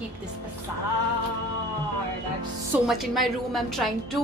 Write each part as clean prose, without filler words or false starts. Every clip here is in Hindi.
keep this aside. I have so much in my room. I'm trying to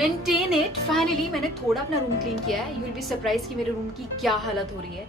maintain it. Finally मैंने थोड़ा अपना रूम क्लीन किया है. You will be surprised कि मेरे रूम की क्या हालत हो रही है.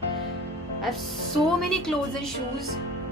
I have so many clothes and shoes.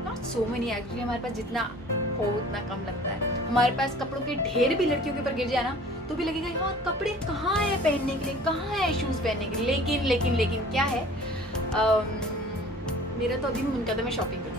Not so many actually. हमारे पास जितना हो उतना कम लगता है. हमारे पास कपड़ों के ढेर भी लड़कियों के ऊपर गिर जाए ना तो भी लगेगा हाँ कपड़े कहाँ है पहनने के लिए, कहाँ है शूज पहनने के लिए. लेकिन क्या है, मेरा तो अभी मन करता है मैं शॉपिंग करूँ.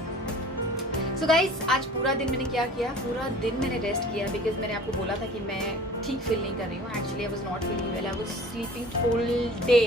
सो गाइज आज पूरा दिन मैंने क्या किया, पूरा दिन मैंने रेस्ट किया बिकॉज मैंने आपको बोला था कि मैं ठीक फील नहीं कर रही हूँ. Actually I was not feeling well, I was sleeping full day.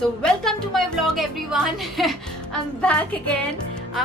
So welcome to my vlog everyone. I am back again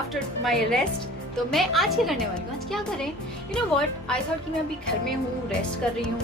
after my rest. तो मैं आज क्या करने वाली हूँ, आज क्या करें, you know what, I thought कि मैं अभी घर में हूँ, रेस्ट कर रही हूँ,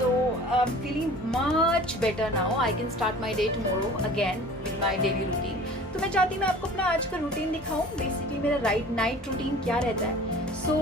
तो I am feeling much better now. I can start my day tomorrow again with my daily routine. तो मैं चाहती हूँ मैं आपको अपना आज का रूटीन दिखाऊँ. बेसिकली मेरा नाइट रूटीन क्या रहता है. सो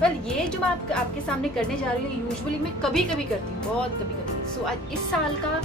वेल ये जो मैं आपके सामने करने जा रही हूँ यूजुअली मैं कभी कभी करती हूँ, बहुत कभी कभी. सो आज इस साल का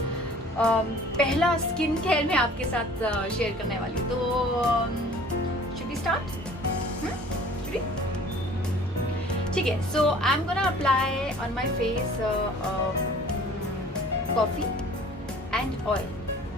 पहला स्किन केयर मैं आपके साथ शेयर करने वाली हूँ. तो should we start? Should we? ठीक है. So I'm gonna apply on my face coffee and oil.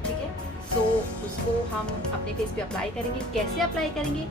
ठीक है. So उसको हम अपने फेस पे अप्लाई करेंगे. कैसे अप्लाई करेंगे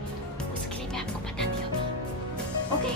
उसके लिए मैं आपको बताती हूँ. Okay.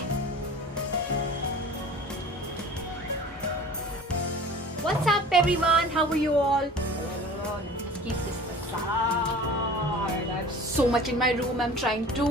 What's up everyone? How are you all? Let's keep this aside. I have so much in my room. I'm trying to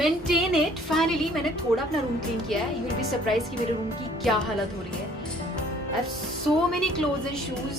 maintain it. Finally मैंने थोड़ा अपना रूम क्लीन किया है. You will be surprised कि मेरे रूम की क्या हालत हो रही है. I have so many clothes and shoes.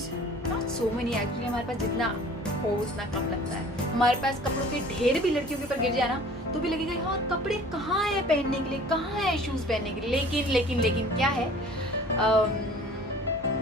Not so many actually. हमारे पास जितना हो उतना कम लगता है. हमारे पास कपड़ों के ढेर भी लड़कियों के ऊपर गिर जाए ना तो भी लगेगा हाँ कपड़े कहाँ है पहनने के लिए, कहाँ है शूज पहनने के लिए. लेकिन क्या है,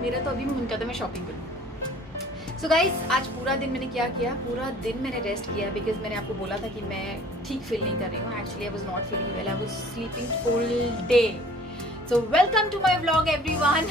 मेरा तो अभी मन करता है मैं शॉपिंग करूँ. सो गाइज आज पूरा दिन मैंने क्या किया, पूरा दिन मैंने रेस्ट किया बिकॉज मैंने आपको बोला था कि मैं ठीक फील नहीं कर रही हूँ. Actually I was not feeling well, I was sleeping full day. So welcome to my vlog everyone.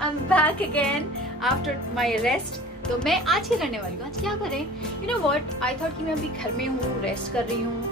I am back again after my rest. तो मैं आज क्या करने वाली हूँ, आज क्या करें, you know what, I thought कि मैं अभी घर में हूँ, रेस्ट कर रही हूँ,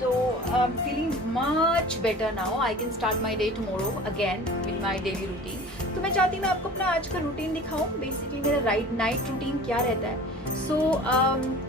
तो I am feeling much better now. I can start my day tomorrow again with my daily routine. तो मैं चाहती हूँ मैं आपको अपना आज का रूटीन दिखाऊँ. बेसिकली मेरा नाइट रूटीन क्या रहता है. सो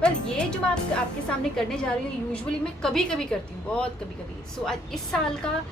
वेल ये जो मैं आपके सामने करने जा रही हूँ यूजुअली मैं कभी कभी करती हूँ, बहुत कभी कभी. सो आज इस साल का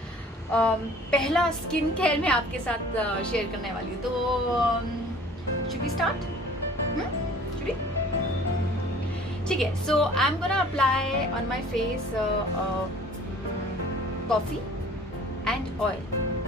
पहला स्किन केयर मैं आपके साथ शेयर करने वाली हूँ. तो should we start? Should we? ठीक है. So I'm gonna apply on my face coffee and oil.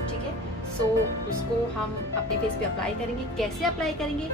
ठीक है. So उसको हम अपने फेस पे अप्लाई करेंगे. कैसे अप्लाई करेंगे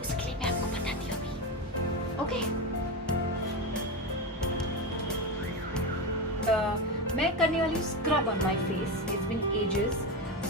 उसके लिए मैं आपको बताती हूँ अभी. ओके. मैं करने वाली हूँ scrub on my face. It's been ages.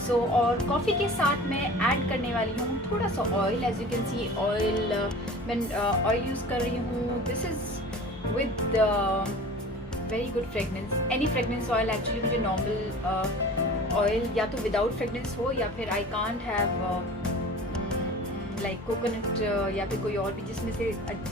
So और कॉफ़ी के साथ मैं ऐड करने वाली हूँ थोड़ा सा oil. As you can see oil, मैं ऑयल यूज़ कर रही हूँ. This is with very good fragrance. Any fragrance oil actually. मुझे नॉर्मल ऑयल या तो विदाउट फ्रेगनेंस हो या फिर I can't have like coconut या फिर कोई और भी जिसमें से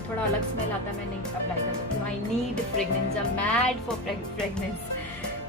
थोड़ा अलग स्मेल आता है, मैं नहीं अप्लाई कर सकती हूँ. I need fragrance. I am mad for fragrance.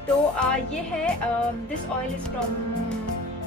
तो ये है, this oil is from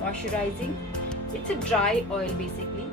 moisturizing. It's a dry oil basically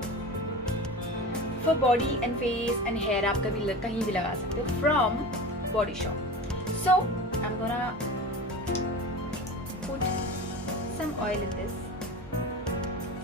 for body and face and hair. आप कहीं भी लगा सकते हो from Body Shop. So I'm gonna put some oil in this.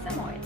Some oil.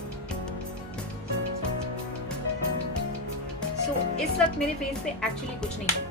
So इस वक्त मेरे फेस पे एक्चुअली कुछ नहीं है,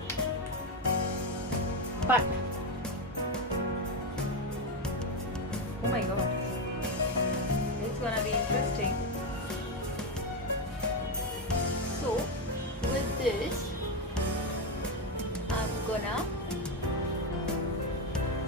but oh my god, it's gonna be interesting. So with this I'm gonna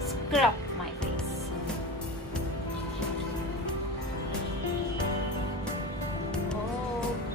scrub my face.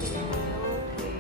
Okay.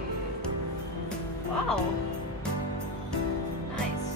Wow, nice.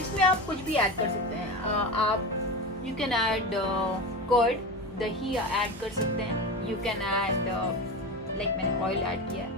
इसमें आप कुछ भी ऐड कर सकते हैं. आप यू कैन ऐड कर्ड, दही ऐड कर सकते हैं. यू कैन ऐड लाइक मैंने ऑयल ऐड किया है.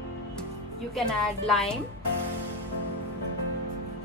You can add lime.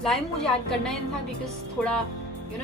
Lime मुझे ऐड करना ही था बिकॉज थोड़ा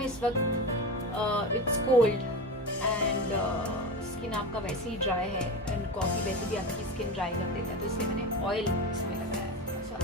इस वक्त इट्स कोल्ड एंड स्किन आपका वैसे ही ड्राई है एंड कॉफ़ी वैसे भी आपकी स्किन ड्राई कर देता है, तो इसलिए मैंने ऑयल इसमें लगाया है ऐसा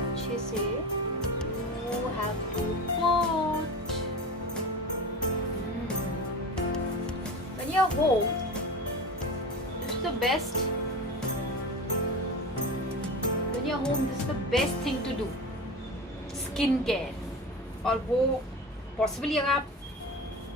अच्छे से। You have to put when you're home, this is the best. When you're home, this is the best thing to do. Skin care. और वो पॉसिबली अगर आप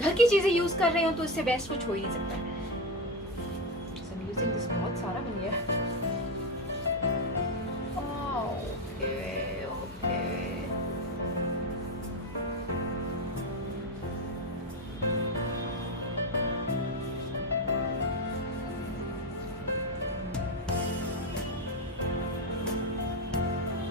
घर की चीजें यूज कर रहे हो तो इससे बेस्ट कुछ हो ही नहीं सकता। So I'm using this बहुत सारा बन गया।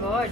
God,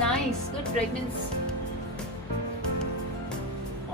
nice, good fragrance.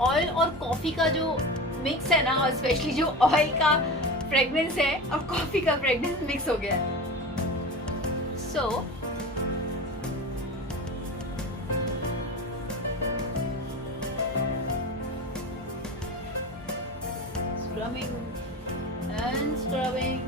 Oil और कॉफी का जो मिक्स है ना, और स्पेशली जो ऑयल का फ्रेग्रेंस है और कॉफी का फ्रेग्रेंस मिक्स हो गया है। सो scrubbing and scrubbing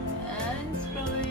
and scrubbing.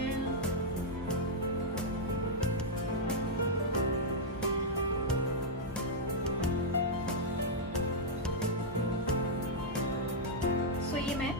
ये मैं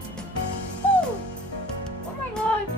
oh my god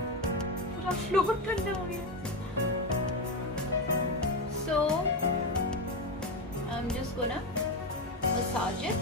पूरा फ्लोर ठंडा हो गया। So I'm just gonna massage it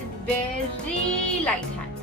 with very light hand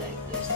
like this,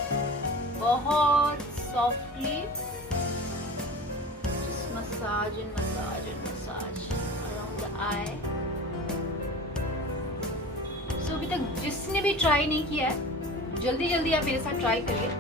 बहुत softly just massage and massage and massage around the eye. So, अभी तक जिसने भी ट्राई नहीं किया है जल्दी जल्दी आप मेरे साथ ट्राई करिए,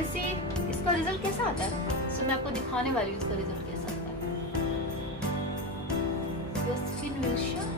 ऐसे इसका रिजल्ट कैसा आता है। सो मैं आपको दिखाने वाली हूँ इसका रिजल्ट कैसा आता है। Your skin will shine.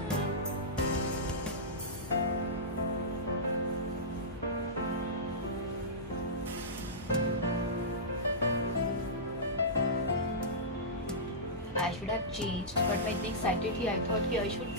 I should have changed, but मैं इतनी excitedly I thought कि I should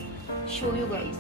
show you guys.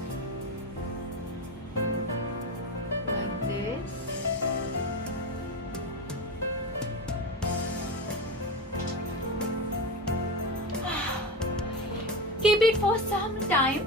Keep it for some time.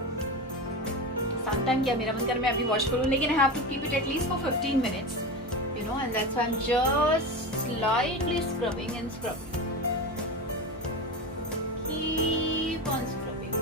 Sometime क्या मेरा मन कर मैं अभी वॉश करूँ, लेकिन I have to keep it at least for 15 minutes, and that's why I'm just slightly scrubbing and scrubbing. Keep on scrubbing.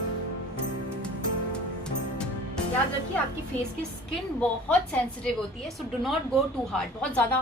याद रखिए आपकी फेस की स्किन बहुत सेंसिटिव होती है, so do not go too hard. बहुत ज्यादा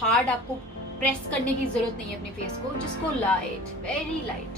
हार्ड आपको प्रेस करने की जरूरत नहीं है अपनी फेस को, जिसको लाइट, वेरी लाइट,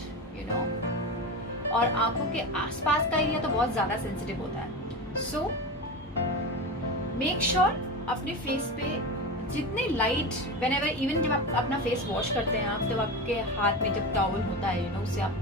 और आंखों के आसपास का एरिया तो बहुत ज्यादा सेंसिटिव होता है। सो मेक श्योर अपने फेस पे जितने लाइट, व्हेनेवर, इवन जब आप अपना फेस वॉश करते हैं, आप जब आपके हाथ में जब टॉवल होता है उससे आप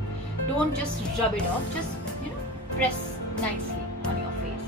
don't just rub it of, just press nicely on your face,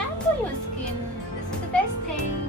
pamper your skin, this is the best thing.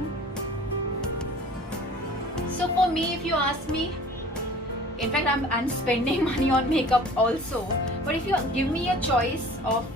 So for me, if you ask me, in fact I'm spending money on makeup also, but if you give me a choice of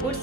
good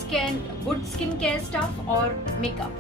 skincare stuff or makeup,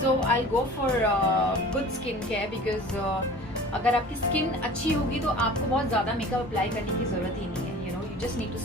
so I'll go for good skincare because अगर आपकी स्किन अच्छी होगी तो आपको बहुत ज़्यादा मेकअप अप्लाई करने की ज़रूरत ही नहीं है। You just need to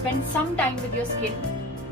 spend some time with your skin,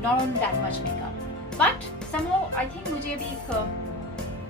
not on that much makeup. But somehow I think मुझे अभी एक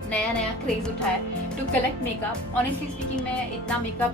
नया क्रेज उठा है to collect makeup. Honestly speaking, मैं इतना मेकअप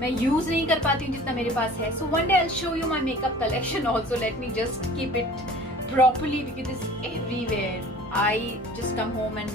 मैं यूज नहीं कर पाती हूँ जितना मेरे पास है। So one day I will show you my makeup collection also, let me just keep it properly because it's everywhere. I just come home and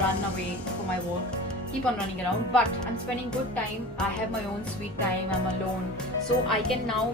run away for my work, keep on running around, but I'm spending good time. I have my own sweet time, I'm alone, so I can now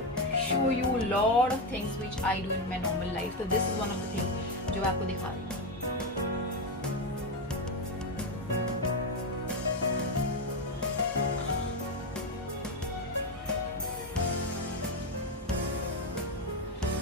show you a lot of things which I do in my normal life. So this is one of the things जो आपको दिखा रही हूँ।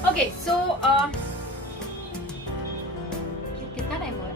ओके सो कितना टाइम हुआ है?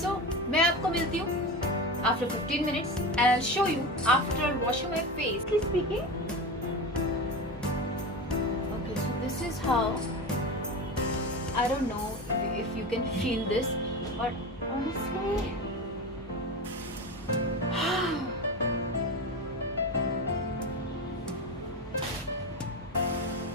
सो मैं आपको मिलती हूँ after 15 minutes and I'll show you after washing my face. Please speaking. Okay, so this is how, I don't know if you can feel this, but honestly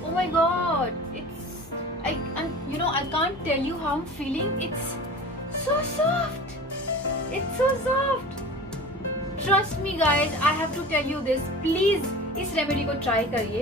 oh my god, I can't tell you how I'm feeling. It's so soft. It's so soft. Trust me guys, I have to tell you this. Please इस रेमेडी को ट्राई करिए.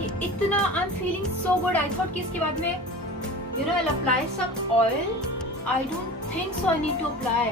ये इतना I'm feeling so good. I thought कि इसके बाद में I'll apply some oil. I don't think so. I need to apply.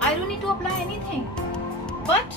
I don't need to apply anything. But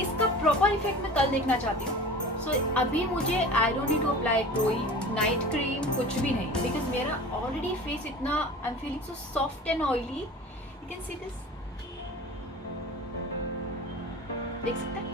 इसका proper effect मैं कल देखना चाहती हूँ. So अभी मुझे I don't need to apply कोई night cream कुछ भी नहीं. Because मेरा already face इतना I'm feeling so soft and oily. You can see this. देख सकते हैं?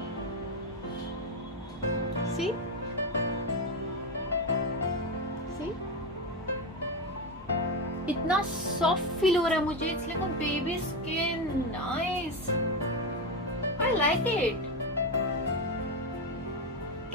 See? See? इतना सॉफ्ट फील हो रहा है मुझे. It's like a baby skin. Nice. I like it.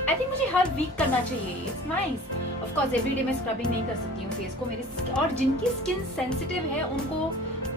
I think मुझे हर वीक करना चाहिए. It's nice. Of course every day मैं स्क्रबिंग नहीं कर सकती हूँ फेस को. मेरी और जिनकी स्किन सेंसिटिव है उनको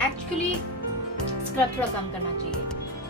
एक्चुअली स्क्रब थोड़ा कम करना चाहिए.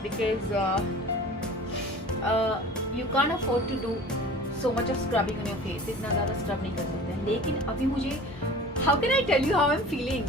Because you can't afford to do so much of scrubbing on your face. इतना ज़्यादा स्क्रब नहीं कर सकते हैं. लेकिन अभी मुझे how can I tell you how I'm feeling?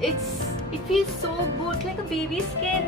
It feels so good like a baby skin.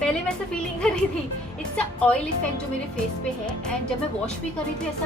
पहले मैं ऐसा फीलिंग कर रही थी. It's a oil effect जो मेरे फेस पे है. एंड जब मैं वॉश भी कर रही थी ऐसे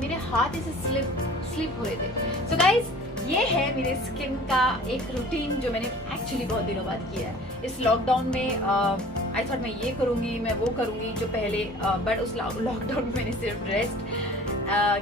मेरे हाथ ऐसे स्लिप हो रहे थे. सो गाइज ये है मेरे स्किन का एक रूटीन जो मैंने एक्चुअली बहुत दिनों बाद किया है. इस लॉकडाउन में आई थॉट मैं ये करूँगी, मैं वो करूँगी जो पहले, बट उस लॉकडाउन में मैंने सिर्फ रेस्ट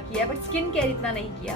किया, बट स्किन केयर इतना नहीं किया.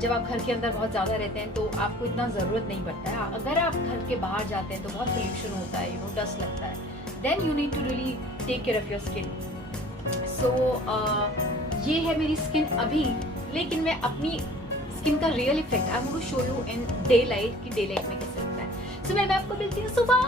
जब आप घर के अंदर बहुत ज़्यादा रहते हैं तो आपको इतना ज़रूरत नहीं पड़ता है. अगर आप घर के बाहर जाते हैं तो बहुत पोल्यूशन होता है, डस्ट लगता है. Then you need to really take care of your skin. So ये है मेरी स्किन अभी. लेकिन मैं अपनी स्किन का real effect I want to show you in daylight कि डे लाइट में कैसे लगता है. सो मैं आपको मिलती हूँ सुबह.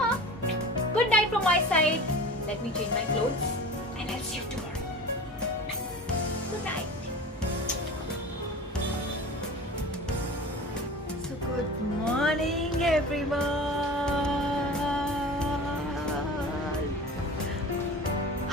Good night from my side. Let me change my clothes and I see you tomorrow. Good night. So good morning everyone.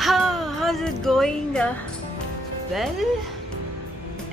How's it going? Well,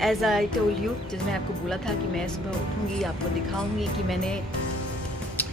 as I told you, जैसे मैं आपको बोला था कि मैं सुबह उठूंगी, आपको दिखाऊंगी कि मैंने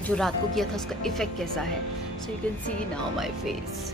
जो रात को किया था उसका इफेक्ट कैसा है. So you can see now my face.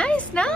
Nice, na?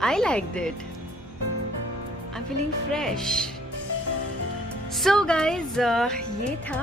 I liked it. I'm feeling fresh. So guys, ये था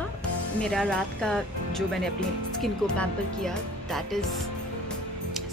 मेरा रात का जो मैंने अपनी स्किन को पैम्पर किया. That is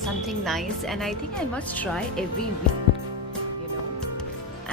something nice and I think I must try every week,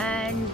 and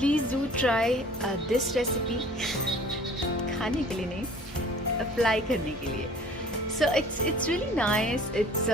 please do try this recipe. खाने के लिए नहीं, apply करने के लिए. So it's really nice. It's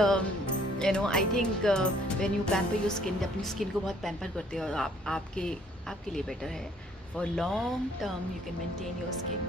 I think when you pamper your skin, अपनी स्किन को बहुत पैम्पर करते हो आपके लिए बेटर है. For long term you can maintain your skin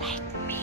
like me.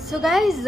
So guys,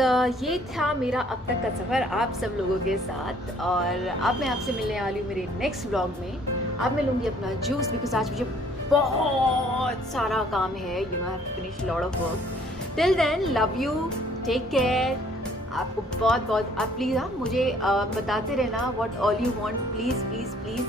ये था मेरा अब तक का सफ़र आप सब लोगों के साथ. और अब मैं आपसे मिलने वाली हूँ मेरे नेक्स्ट व्लॉग में. अब मैं लूँगी अपना जूस बिकॉज आज मुझे बहुत सारा काम है. I have to finish a lot of work. Till then, love you, take care. आपको बहुत आप प्लीज़ मुझे बताते रहना what all you want. Please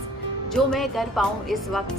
जो मैं कर पाऊँ इस वक्त.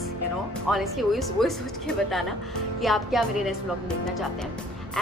ऑनेस्टली वही सोच के बताना कि आप क्या मेरे नेक्स्ट व्लॉग में देखना चाहते हैं.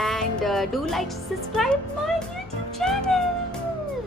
And do like, subscribe my YouTube channel.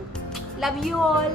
Love you all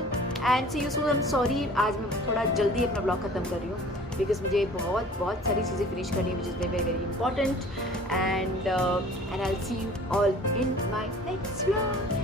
and see you soon. I'm sorry आज मैं थोड़ा जल्दी अपना ब्लॉग ख़त्म कर रही हूँ because मुझे बहुत सारी चीज़ें फिनिश करनी है which is very important. And I'll see you all in my next vlog.